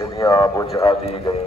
रोशनियां बुझा दी गई।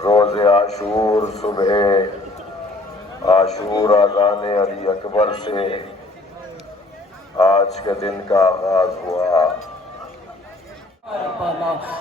रोज़े आशूर सुबह आशूर आज़ान अली अकबर से आज के दिन का आगाज हुआ।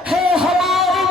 है हमारी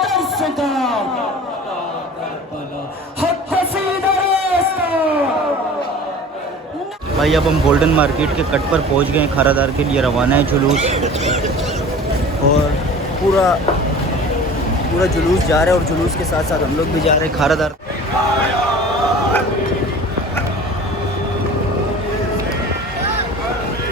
भाई अब हम गोल्डन मार्केट के कट पर पहुंच गए। खारादार के लिए रवाना है जुलूस, और पूरा जुलूस जा रहा है, और जुलूस के साथ साथ हम लोग भी जा रहे हैं खारादार।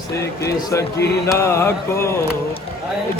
जैसे कि सकीना को,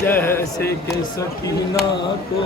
जैसे कि सकीना को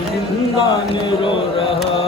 जिंदान रो रहा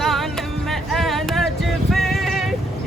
दान में नजफे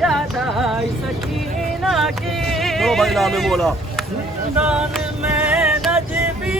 याद आई सकीना की। तो भाई नाम बोला दान में नजफी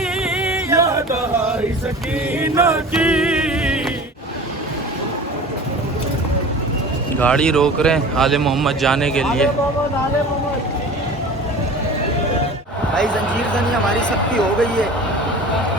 याद आई सकीना की। गाड़ी रोक रहे हैं आले मोहम्मद जाने के लिए। भाई जंजीर जनी हमारी सबकी हो गई है।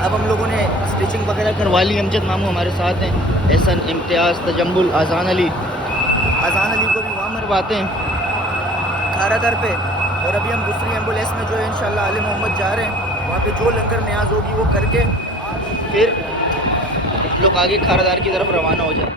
अब हम लोगों ने स्टिचिंग वगैरह करवा ली। अमजद मामू हमारे साथ हैं, एहसन, इम्तियाज़, तजम्बुल, आज़ान अली को भी वहाँ मरवाते हैं खारादार पे। और अभी हम दूसरी एम्बुलेंस में जो है इंशाल्लाह आले मोहम्मद जा रहे हैं। वहाँ पे जो लंगर न्याज होगी वो करके फिर लोग आगे खारादार की तरफ रवाना हो जाए।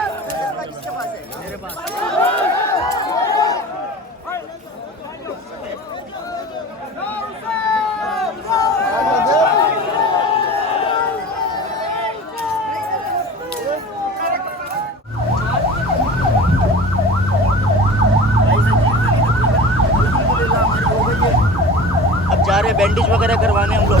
जा रहे बैंडेज वगैरह करवाने हम लोग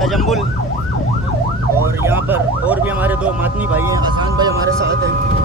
तजम्बुल, और यहाँ पर और भी हमारे दो मातनी भाई हैं, आसान भाई हमारे साथ हैं।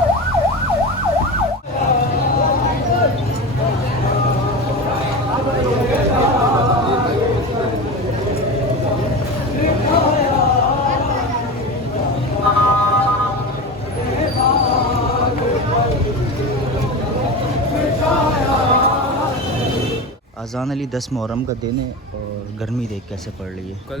अज़ान अली 10 मुहर्रम का दिन है, और गर्मी देख कैसे पड़ रही है। कल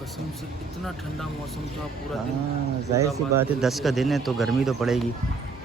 कसम से इतना ठंडा मौसम था पूरा दिन। हाँ जाहिर सी बात है, 10 का दिन है तो गर्मी तो पड़ेगी।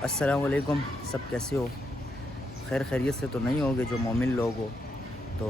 अस्सलाम वालेकुम, सब कैसे हो? खैर खैरियत से तो नहीं होगे जो मोमिन लोग हो। तो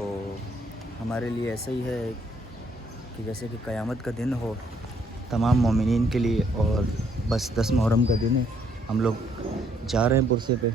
हमारे लिए ऐसा ही है कि जैसे कि क़यामत का दिन हो तमाम मोमिनीन के लिए। और बस 10 मुहर्रम का दिन है, हम लोग जा रहे हैं पुरसे पे।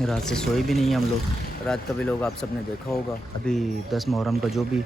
रात से सोए भी नहीं हैं हम लोग। रात का भी लोग आप सब ने देखा होगा। अभी 10 मुहर्रम का जो भी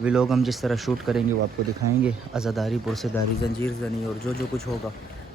व्लॉग हम जिस तरह शूट करेंगे वो आपको दिखाएंगे। अज़ादारी, पुरसेदारी, जंजीर जनी और जो कुछ होगा,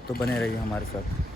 तो बने रहिए हमारे साथ।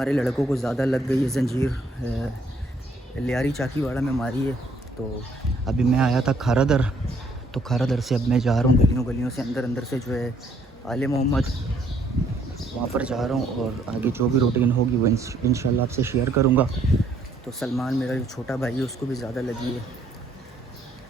हमारे लड़कों को ज़्यादा लग गई है जंजीर, लियारी चाकीवाड़ा में मारी है। तो अभी मैं आया था खारादर, तो खारादर से अब मैं जा रहा हूँ गलियों गलियों से, अंदर अंदर से जो है आले मोहम्मद वहाँ पर जा रहा हूँ, और आगे जो भी रूटीन होगी वो इंशाल्लाह आपसे शेयर करूँगा। तो सलमान मेरा जो छोटा भाई है उसको भी ज़्यादा लगी है,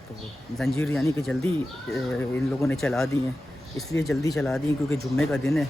तो जंजीर यानी कि जल्दी इन लोगों ने चला दी हैं, इसलिए जल्दी चला दी क्योंकि जुम्मे का दिन है,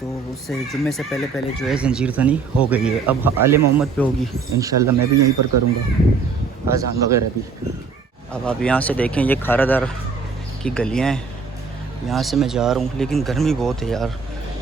तो उससे जुम्मे से पहले पहले जो है जंजीर तनी हो गई है। अब आले मोहम्मद पे होगी इंशाल्लाह, मैं भी यहीं पर करूँगा अज़ान वगैरह भी। अब आप यहाँ से देखें, ये खारादार की गलियाँ हैं, यहाँ से मैं जा रहा हूँ, लेकिन गर्मी बहुत है यार।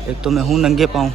एक तो मैं हूँ नंगे पाँव,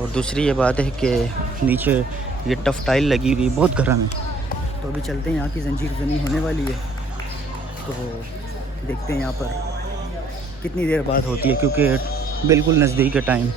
और दूसरी ये बात है कि नीचे ये टफ टाइल लगी हुई, बहुत गर्म है। तो अभी चलते हैं, यहाँ की जंजीर तनी होने वाली है, तो देखते हैं यहाँ पर कितनी देर बाद होती है, क्योंकि बिल्कुल नज़दीक है टाइम।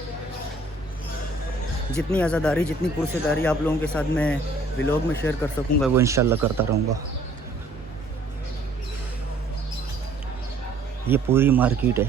जितनी आज़ादारी, जितनी पुरसेदारी आप लोगों के साथ मैं व्लॉग में शेयर कर सकूँगा वो इंशाल्लाह करता रहूँगा। ये पूरी मार्केट है,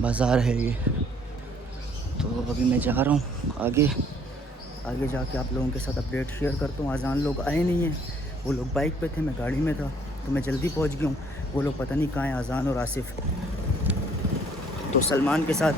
बाज़ार है ये। तो अभी मैं जा रहा हूँ आगे जाके आप लोगों के साथ अपडेट शेयर करता हूँ। अज़ान लोग आए नहीं हैं, वो लोग बाइक पे थे, मैं गाड़ी में था, तो मैं जल्दी पहुँच गया हूँ। वो लोग पता नहीं कहाँ हैं, अज़ान और आसिफ। तो सलमान के साथ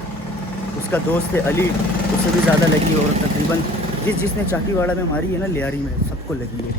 उसका दोस्त है अली, उससे भी ज़्यादा लगी, और तकरीबन जिसने चाकीवाड़ा में मारी है ना, लियारी में, सबको लगी है।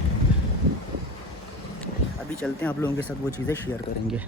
अभी चलते हैं, आप लोगों के साथ वो चीज़ें शेयर करेंगे।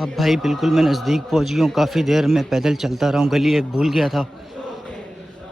अब भाई बिल्कुल मैं नज़दीक पहुंच गया हूँ। काफ़ी देर मैं पैदल चलता रहा हूँ, गली एक भूल गया था,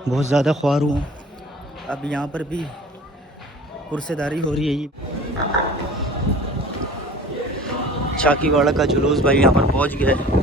बहुत ज़्यादा ख्वार हूँ। अब यहाँ पर भी पुरसेदारी हो रही है। ये चाकीवाड़ा का जुलूस भाई यहाँ पर पहुँच गया है।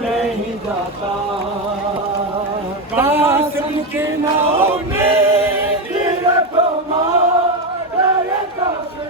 नहीं जाता कासिम के नाम में तेरा तो मारे कासिम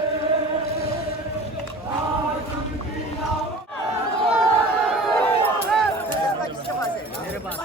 की नाम मेरे पास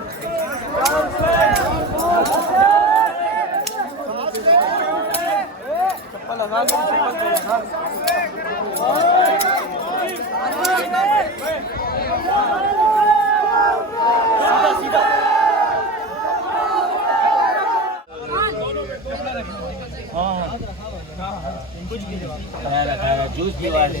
जूस की बात है।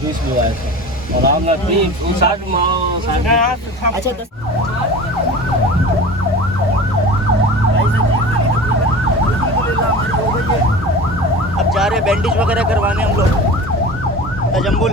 जूस की बात है और आऊँगा अच्छा 10 अब जा रहे हैं बैंडेज वगैरह करवाने हम लोग तजम्बुल।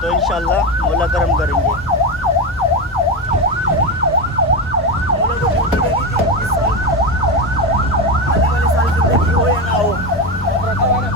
तो इंशाल्लाह मौला करम करेंगे।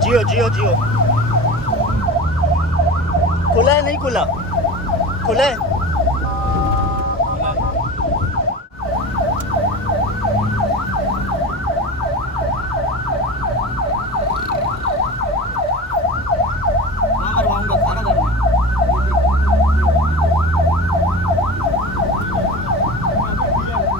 जियो जियो जियो खुला है नहीं खुला? खुला है।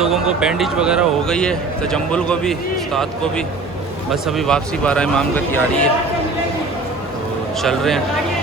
लोगों को बैंडेज वगैरह हो गई है, तजम्बुल को भी, उस्ताद को भी। बस अभी वापसी 12 इमाम का तैयारी है, तो चल रहे हैं।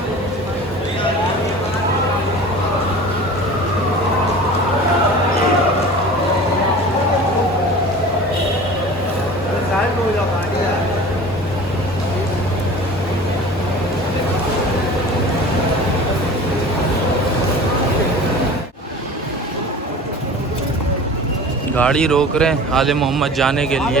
गाड़ी रोक रहे हैं आले मोहम्मद जाने के लिए।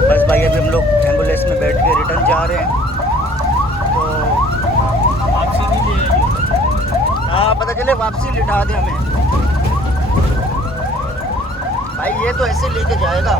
बस भाई अभी हम लोग एम्बुलेंस में बैठ के रिटर्न जा रहे हैं, तो वापसी नहीं ले, हाँ पता चले वापसी लिटा दे हमें। भाई ये तो ऐसे लेके जाएगा,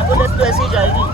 एम्बुलेंस तो ऐसे ही जाएगी।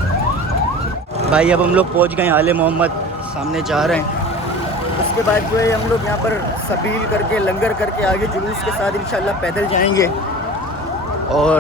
भाई अब हम लोग पहुंच गए आले मोहम्मद, सामने जा रहे हैं। उसके बाद जो है हम लोग यहाँ पर सबील करके लंगर करके आगे जुलूस के साथ इंशाल्लाह पैदल जाएंगे और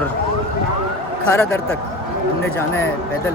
खारा दर तक हमने जाना है पैदल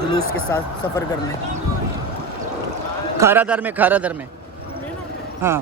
जुलूस के साथ सफ़र करने। खारा दर में हाँ।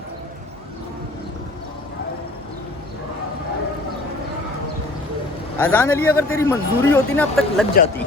अजान अली अगर तेरी मंजूरी होती ना अब तक लग जाती,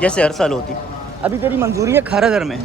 जैसे हर साल होती। अभी तेरी मंजूरी है खारा दर में।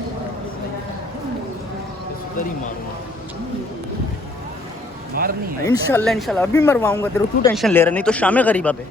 इंशाल्लाह अभी मरवाऊंगा तेरे को, तू टेंशन ले रहा, नहीं तो शाम गरीबा पे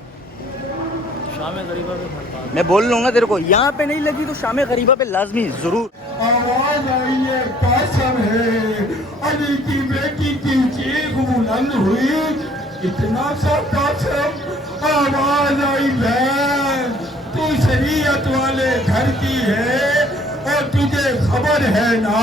मैं बोल लूँगा तेरे को। यहाँ पे नहीं लगी तो शाम गरीबा पे लाजमी ज़रूर। आवाज आई है कसम है, अली की बेटी की चीख बुलंद हुई, इतना सा कसम। आवाज आई बहन, तू शरीयत वाले घर की है और तुझे खबर है ना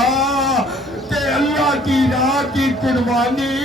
कि अल्लाह की राह की कुर्बानी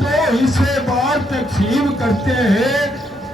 2 हिस्से बाद तकसीम करते हैं,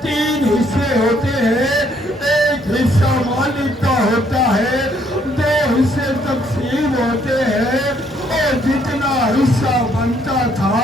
3 हिस्से होते हैं, 1 हिस्सा मालिक का होता है, 2 हिस्से तकसीम होते हैं और जितना हिस्सा बनता था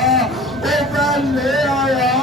वो मैं ले आया,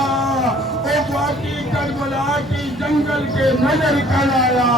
वो बाकी करबला की जंगल के नजर कर आया,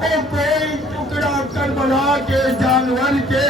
वो कोई टुकड़ा करबला के जानवर के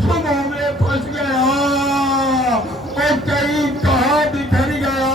सुबह में फंस गया, वो कहीं कहाँ बिखर गया,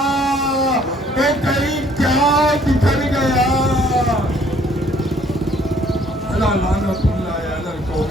वो कहीं क्या बिखर गया। अल्लाह लानतुल्लाह अलैहि कौम।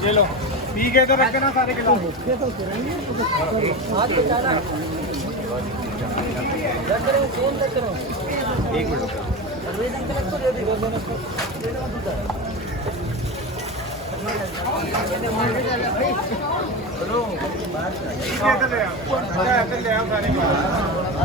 ये लो पी के तो रख ना सारे गिलास। एक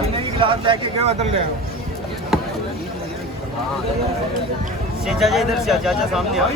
मिनट गिलास लेके गए उधर ले आओ। चाचा इधर से, चाचा सामने आओ।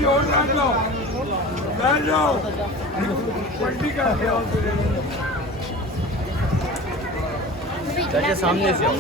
चाचा सामने से आओ।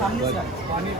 सामने से पानी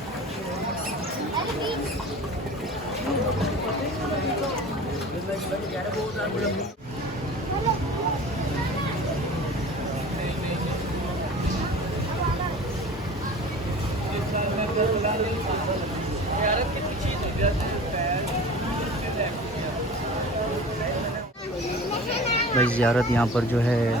भाई ज़ियारत यहाँ पर जो है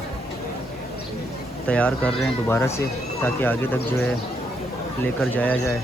तैयार कर रहे हैं दोबारा से, ताकि आगे तक जो है लेकर जाया जाए।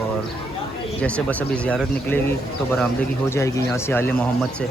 और जैसे बस अभी ज़ियारत निकलेगी तो बरामदगी हो जाएगी यहाँ से आले मोहम्मद से,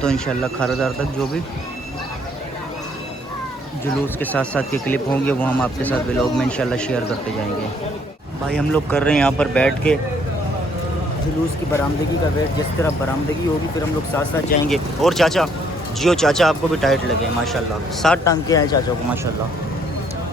तो इंशाल्लाह खारादार तक जो भी जुलूस के साथ साथ के क्लिप होंगे वो हम आपके साथ व्लॉग में इंशाल्लाह शेयर करते जाएंगे। भाई हम लोग कर रहे हैं यहाँ पर बैठ के जुलूस की बरामदगी का वेट। जिस तरह बरामदगी होगी फिर हम लोग साथ साथ जाएंगे। और चाचा जियो चाचा आपको भी टाइट लगे हैं माशाल्लाह, 7 टांके हैं चाचा को माशाल्लाह।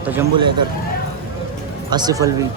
तजम्बुल हैदर, आसिफ अलवी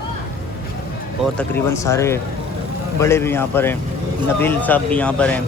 और तकरीबन सारे बड़े भी यहाँ पर हैं, नबील साहब भी यहाँ पर हैं।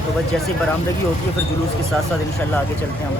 तो बस जैसी बरामदगी होती है फिर जुलूस के साथ साथ इंशाल्लाह आगे चलते हैं हम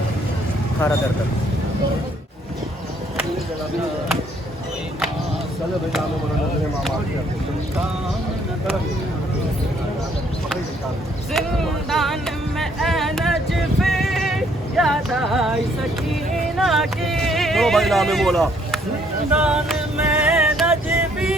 खारा दर तक। जिंदान में नजफे याद आई सकीना की, भाई नाम बोला जिंदान में नजफी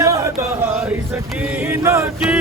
याद आई सकीना की।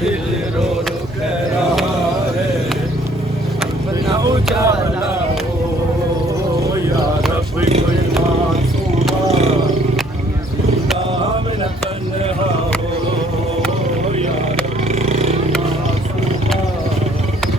दिल रो रो कह रहा है अपना उजाला हो या रब कोई मासूमा सीधा में न तन्हा हो या रब कोई मासूमा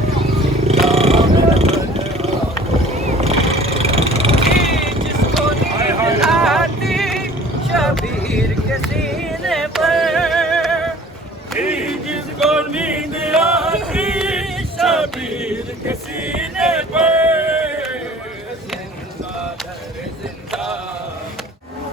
सीधा में न तन्हा हो। जिसको नींद आती शबीर के सीने पर, जिसको नींद आती शबीर के सीने पर, जिंदा दर जिंदा।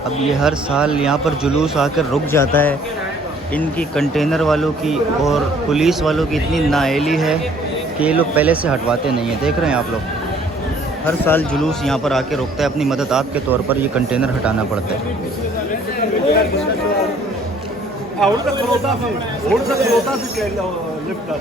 अब ये हर साल यहाँ पर जुलूस आकर रुक जाता है। इनकी कंटेनर वालों की और पुलिस वालों की इतनी नाअहली है कि ये लोग पहले से हटवाते नहीं हैं। देख रहे हैं आप लोग, हर साल जुलूस यहाँ पर आके रुकता है। अपनी मदद के तौर पर ये कंटेनर हटाना पड़ता है।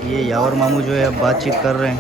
ये यावर मामू जो है अब बातचीत कर रहे हैं।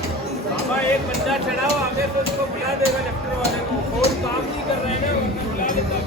एक बंदा चढ़ा हो आगे तो उसको बुला देगा लेफ्टर वाले को, फोन काम नहीं कर रहे हैं उनको बुला देगा।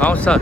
हाँ सर।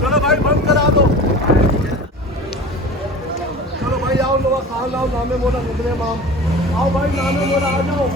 चलो भाई बंद करा दो। चलो भाई आओ लोग खान लाओ नामे मोला निकले माम। आओ भाई नामे मोला आ जाओ।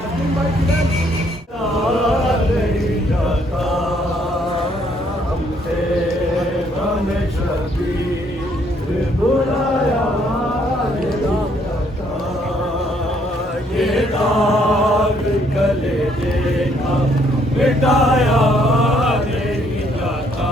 सचिन भाई बुलाया ये दाग गले देखा मिटाया नहीं जाता,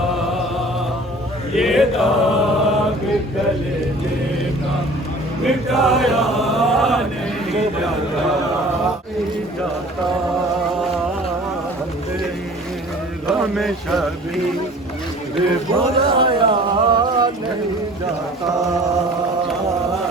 ये दाग गले देखा मिटाया नहीं जाता, हमेशा भी बुलाया नहीं जाता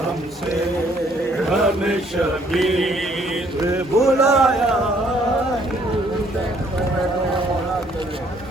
हमसे, हमेशा भी बुलाया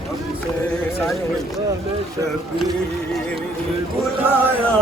हमसे, हमेशा भी बुलाया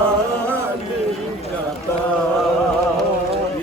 नहीं जाता,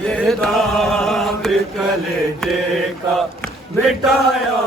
ये दाग कलेजे का मिटाया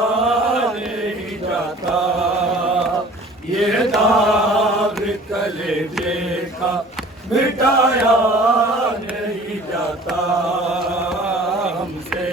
नहीं जाता, ये दाग कलेजे का मिटाया नहीं जाता हमसे,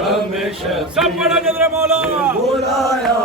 हमेशा सब बड़ा नजर मौला बुलाया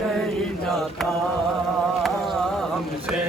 नहीं जाता हमसे,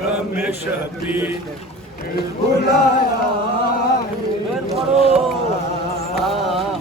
हमेशा भी बुलाया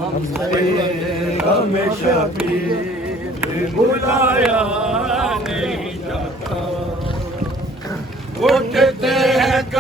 हमसे, हमेशा भी बुलाया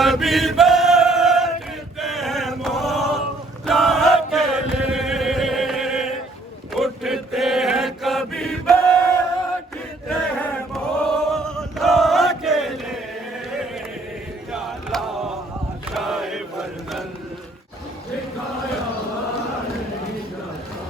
कभी बैठते हैं मौला के लिए, उठते हैं कभी बैठते हैं मौला के लिए, जाला शाह वर्णन दिखाया नहीं जाता,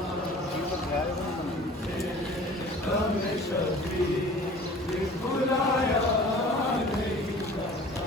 हमें शबी बुलाया नहीं जाता,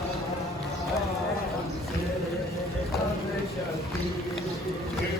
हमें शबी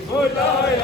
बुलाया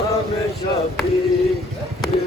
हमें शबी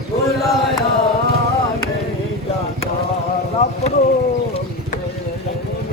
बुलाया नहीं जाता, लापरो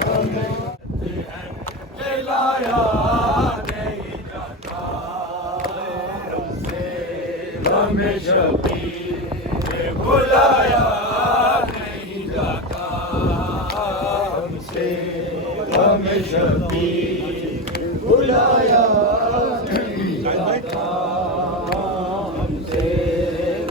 हमें लाया नहीं जाता, हमें शबी बुलाया नहीं जाता, हमसे हमें शबी बुलाया नहीं जाता, हमसे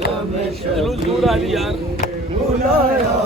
हमें शबी बुलाया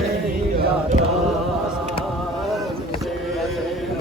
नहीं जाता,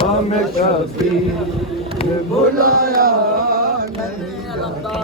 हमें शबी बुलाया नहीं जाता,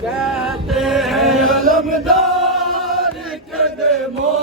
कहते हैं अलमदार कदमों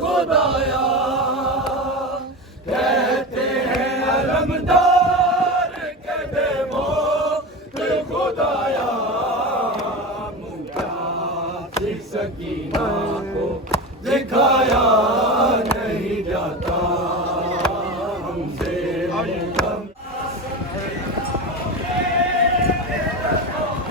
खुदाया, कहते हैं अलमदार कदमों खुदाया, मुझे सकीना को दिखाया नहीं जाता, हमसे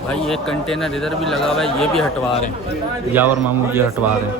भाई एक कंटेनर इधर भी लगा हुआ है, ये भी हटवा रहे हैं, यावर मामू ये हटवा रहे हैं।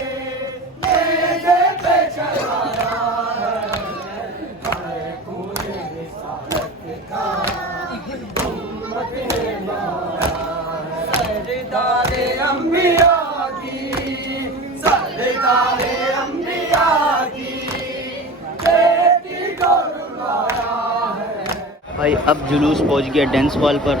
भाई अब जुलूस पहुंच गया डांस हॉल पर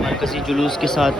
मरकज़ी जुलूस के साथ।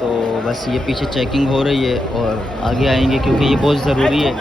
तो बस ये पीछे चेकिंग हो रही है और आगे आएंगे क्योंकि ये बहुत ज़रूरी है।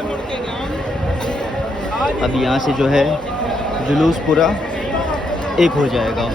अब यहाँ से जो है जुलूस पूरा एक हो जाएगा,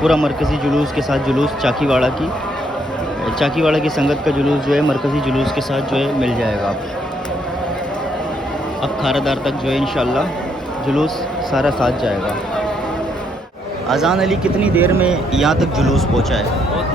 पूरा मरकज़ी जुलूस के साथ जुलूस चाकीवाड़ा की संगत का जुलूस जो है मरकज़ी जुलूस के साथ जो है मिल जाएगा। अब खारादार तक जो है इंशाल्लाह जुलूस सारा साथ जाएगा। अज़ान अली कितनी देर में यहाँ तक जुलूस पहुँचा है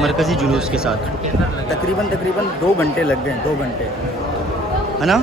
मरकज़ी जुलूस के साथ? तकरीबन 2 घंटे लग गए, 2 घंटे है ना,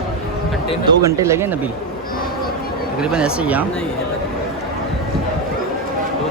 2 घंटे लगे नबी तकरीबन ऐसे यहाँ।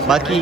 बाकी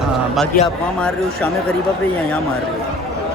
हाँ, बाकी आप वहाँ मार रहे हो शाम गरीबा पे या यहाँ मार रहे हो?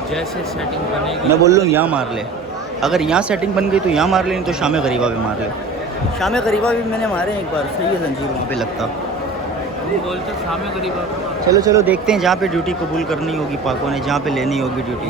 जैसे सेटिंग बनेगी मैं बोल रहा हूँ यहाँ मार ले, अगर यहाँ सेटिंग बन गई तो यहाँ मार ले, नहीं तो शाम गरीबा पे मार ले। शाम गरीबा भी मैंने मारे एक बार, सही है जंजीर वहाँ पे लगता। बोलते शाम गरीबा। चलो देखते हैं जहाँ पे ड्यूटी कबूल करनी होगी पाकों ने, जहाँ पे लेनी होगी ड्यूटी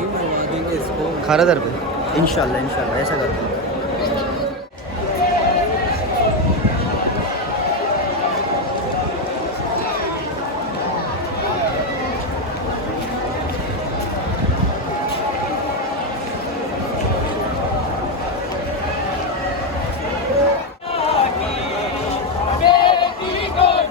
खारादर पे इंशाल्लाह ऐसा करते हैं।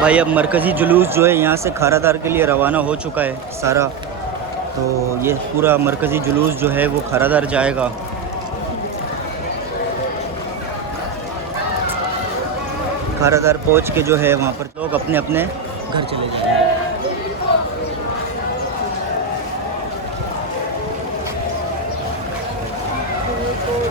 भाई अब मरकज़ी जुलूस जो है यहाँ से खारादार के लिए रवाना हो चुका है सारा। तो ये पूरा मरकज़ी जुलूस जो है वो खारादार जाएगा। खारादार पहुँच के जो है वहाँ पर लोग अपने अपने घर चले जाएंगे।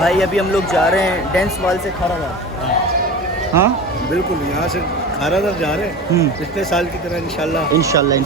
भाई अभी हम लोग जा रहे हैं डेंस वाल से खारादार। हाँ बिल्कुल, यहाँ से खारादार जा रहे हैं पिछले साल की तरह इंशाल्लाह। इंशाल्लाह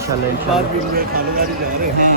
बार भी में खारादार जा रहे हैं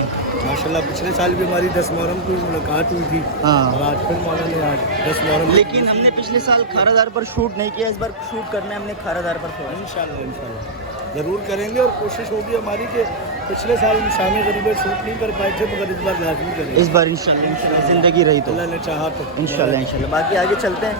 माशाल्लाह। पिछले साल भी हमारी 10 मुहर्रम को मुलाकात हुई थी। हाँ। और आज फिर मौला ने आज 10 मुहर्रम। लेकिन हमने पिछले साल खारादार पर शूट नहीं किया, इस बार शूट करना है हमने खारादार पर थोड़ा। इंशाल्लाह ज़रूर करेंगे और कोशिश होगी हमारी कि पिछले साल निशान गरीब शूट नहीं कर पाए थे, मगर इस बार लाजमी करेंगे। इस बार इंशाल्लाह ज़िंदगी रही तो अल्लाह ने चाहा तो इंशाल्लाह। बाकी आगे चलते हैं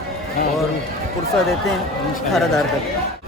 और पुरसा देते हैं खारादार तक।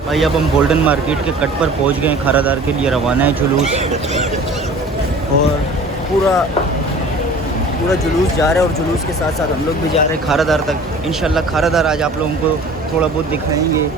भाई अब हम गोल्डन मार्केट के कट पर पहुंच गए हैं। खारादार के लिए रवाना है जुलूस और पूरा जुलूस जा रहा है और जुलूस के साथ साथ हम लोग भी जा रहे हैं खारादार तक। इंशाल्लाह खारादार आज आप लोगों को थोड़ा बहुत दिखाएंगे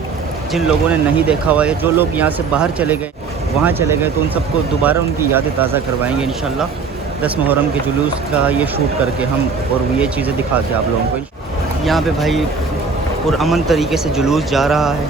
जिन लोगों ने नहीं देखा हुआ है। जो लोग यहाँ से बाहर चले गए, वहाँ चले गए, तो उन सबको दोबारा उनकी यादें ताज़ा करवाएंगे इंशाल्लाह 10 मुहर्रम के जुलूस का ये शूट करके हम, और ये चीज़ें दिखा के आप लोगों को। यहाँ पे भाई पुरअमन तरीके से जुलूस जा रहा है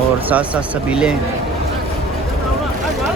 और साथ साथ सबीलें,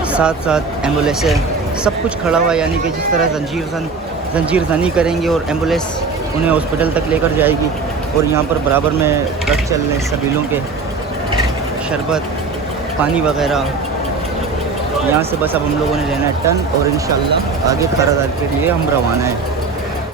साथ साथ एम्बुलेंसें, सब कुछ खड़ा हुआ है। यानी कि जिस तरह जंजीर जनी करेंगे और एम्बुलेंस उन्हें हॉस्पिटल तक लेकर जाएगी। और यहाँ पर बराबर में ट्रक चल रहे हैं सबीलों के, शरबत पानी वगैरह। यहाँ से बस अब हम लोगों ने लेना है टन और इंशाल्लाह आगे खारादार के लिए हम रवाना है।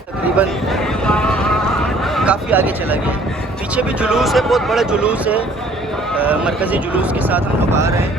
तकरीबन काफ़ी आगे चला गया। पीछे भी जुलूस है, बहुत बड़ा जुलूस है, मरकज़ी जुलूस के साथ हम लोग आ रहे हैं।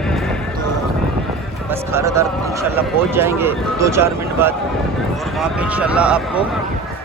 तो बस खारादार इंशाल्लाह पहुँच जाएंगे 2-4 मिनट बाद और वहाँ पे इंशाल्लाह आपको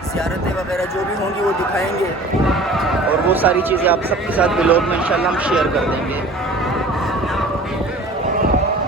ज़ियारतें वगैरह जो भी होंगी वो दिखाएंगे और वो सारी चीज़ें आप सबके साथ व्लॉग में इंशाल्लाह हम शेयर कर देंगे।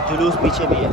जुलूस पीछे भी है।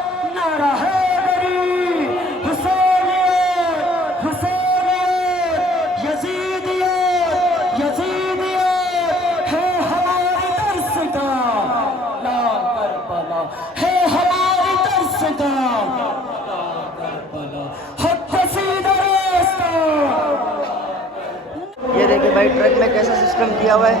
ये देखिए भाई ट्रक में कैसा सिस्टम किया हुआ है,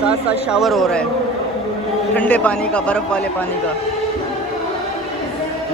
साथ साथ शावर हो रहा है ठंडे पानी का, बर्फ़ वाले पानी का।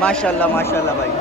माशाल्लाह माशाल्लाह भाई।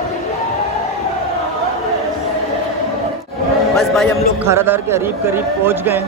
बस भाई हम लोग खारादार के करीब पहुंच गए हैं।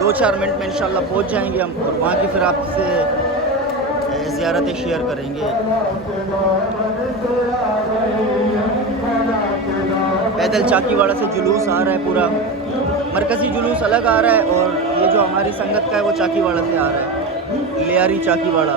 2-4 मिनट में इंशाल्लाह पहुंच जाएंगे हम और वहाँ की फिर आपसे ज़ियारतें शेयर करेंगे। पैदल चाकीवाड़ा से जुलूस आ रहा है, पूरा मरकज़ी जुलूस अलग आ रहा है और ये जो हमारी संगत का है वो चाकीवाड़ा से आ रहा है, लियारी चाकीवाड़ा।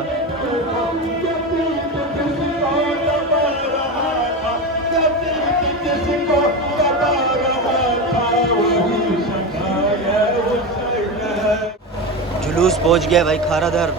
जुलूस पहुंच गया भाई खारादार।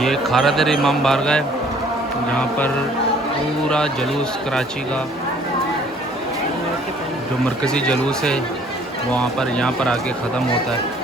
ये खारादार इमाम बारगाह है जहाँ पर पूरा जुलूस कराची का जो मरकज़ी जुलूस है वो यहाँ पर आके ख़त्म होता है।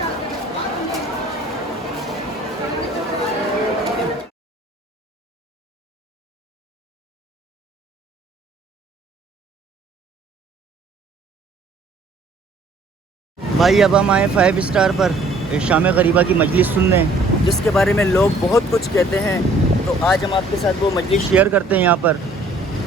भाई अब हम आए 5 स्टार पर शाम गरीबा की मजलिस सुनने, जिसके बारे में लोग बहुत कुछ कहते हैं। तो आज हम आपके साथ वो मजलिस शेयर करते हैं यहाँ पर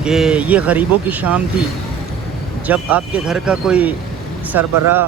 कि ये गरीबों की शाम थी। जब आपके घर का कोई सरबराह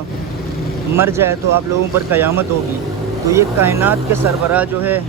मर जाए तो आप लोगों पर क़यामत होगी। तो ये कायनात के सरबराह जो है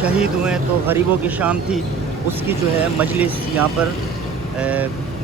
शहीद हुए, तो गरीबों की शाम थी, उसकी जो है मजलिस यहाँ पर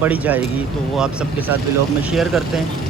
पढ़ी जाएगी। तो वो आप सबके साथ व्लॉग में शेयर करते हैं।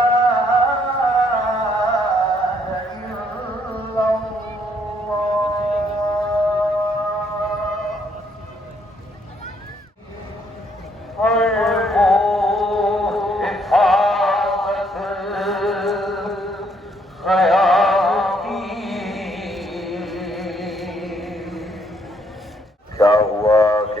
क्या हुआ कि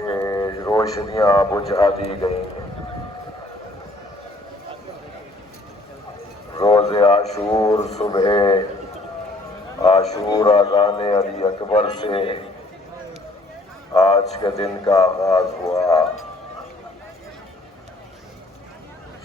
रोशनियां बुझा दी गई। रोज़े आशूर सुबह आशूर आज़ान अली अकबर से आज के दिन का आगाज हुआ।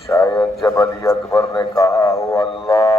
शायद जब अली अकबर ने कहा हो अल्लाह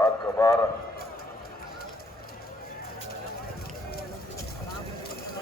अकबर,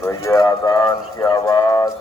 तो ये आज़ान की आवाज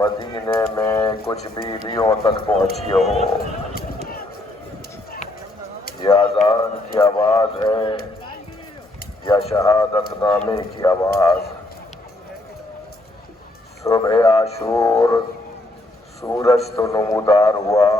मदीने में कुछ बीवियों तक पहुंची हो। ये आज़ान की आवाज है या शहादत नामे की आवाज। सुबह आशूर सूरज तो नमूदार हुआ,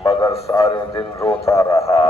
मगर सारे दिन रोता रहा।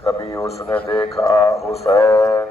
कभी उसने देखा हुसैन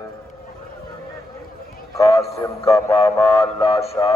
कासिम का पामाल लाशा,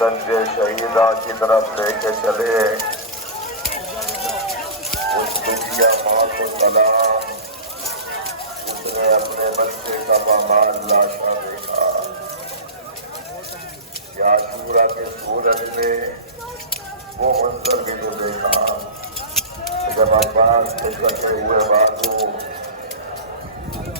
गंजे शहीदा की तरफ लेके चले। उस दुखिया माँ को सलाम, उसने अपने बच्चे का पामाल लाशा देखा। आशूरा के सूरज में वो मंजर भी तो देखा। जब अब्बास के कटे हुए बाजू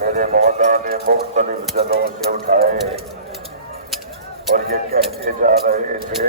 मेरे मौला ने मुख्तलिफ जगहों से उठाए और ये कहते जा रहे थे,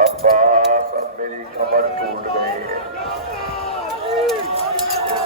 अब्बास अब मेरी कमर टूट गई है।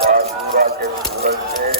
आशूरा के सूरज में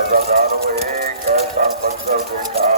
अज़ादारों एक ऐसा मंजर देखा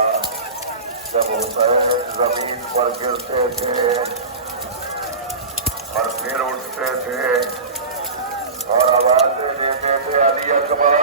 जब हुसैन जमीन पर गिरते थे और फिर उठते थे और आवाजें देते थे, अली अकबर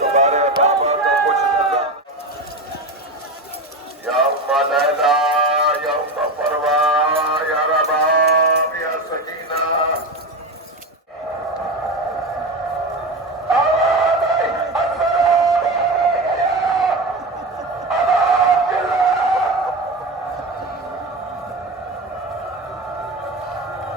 तुम्हारे बाबा तो कुछ नजर। या उम्मा लैला, या उम्मा परवा, या रबाब, या सकीना।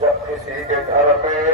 जब किसी के घर में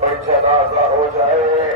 कोई जनाजा हो जाए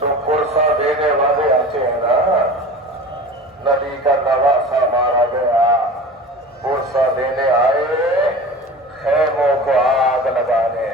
तो पुरसा देने वाले आते हैं ना। नबी का नवासा मारा गया, पुरसा देने आए, खेमों को आग लगाने,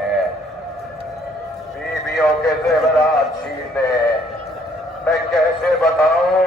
बीवियों के जेवरात छीनने। मैं कैसे बताऊं,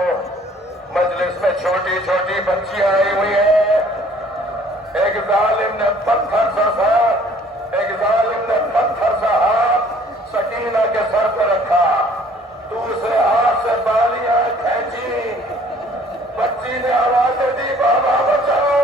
मजलिस में छोटी छोटी बच्चियां आई हुई है। एक जालिम ने पत्थर सा हाथ सकीना के सर पर रखा, दूसरे हाथ से बालियां खींची। बच्ची ने आवाजें दी, बाबा बचाओ।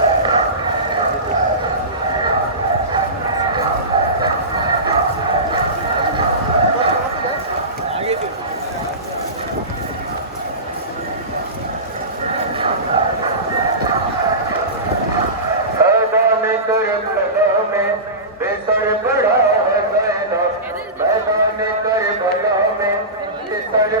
जय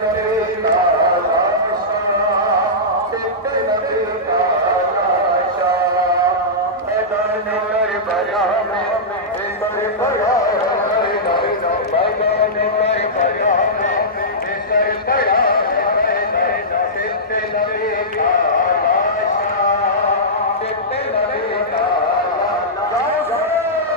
जय